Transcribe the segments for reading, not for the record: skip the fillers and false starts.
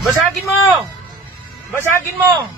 Basagin mo! Basagin mo!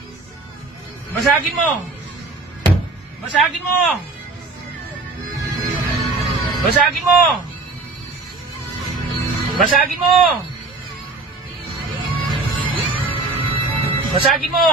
Basagin mo! Basagin mo! Basagin mo! Basagin mo! Basagin mo!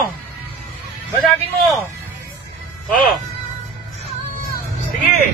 Basagin mo! Oh! Sige!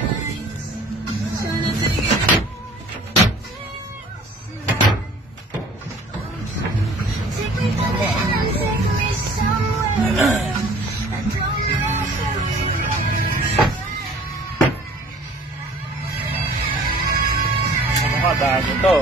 Bago to.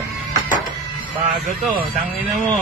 Bago to. Tangina mo.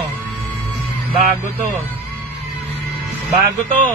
Bago to. Bago to.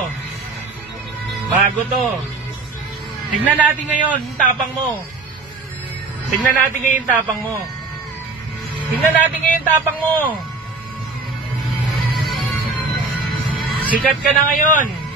Bago to. Tignan natin ngayon yung tapang mo. Tignan natin ngayon yung tapang mo. Tignan natin ngayon yung tapang mo. Sikat ka na ngayon.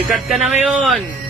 Sikat ka na ngayon.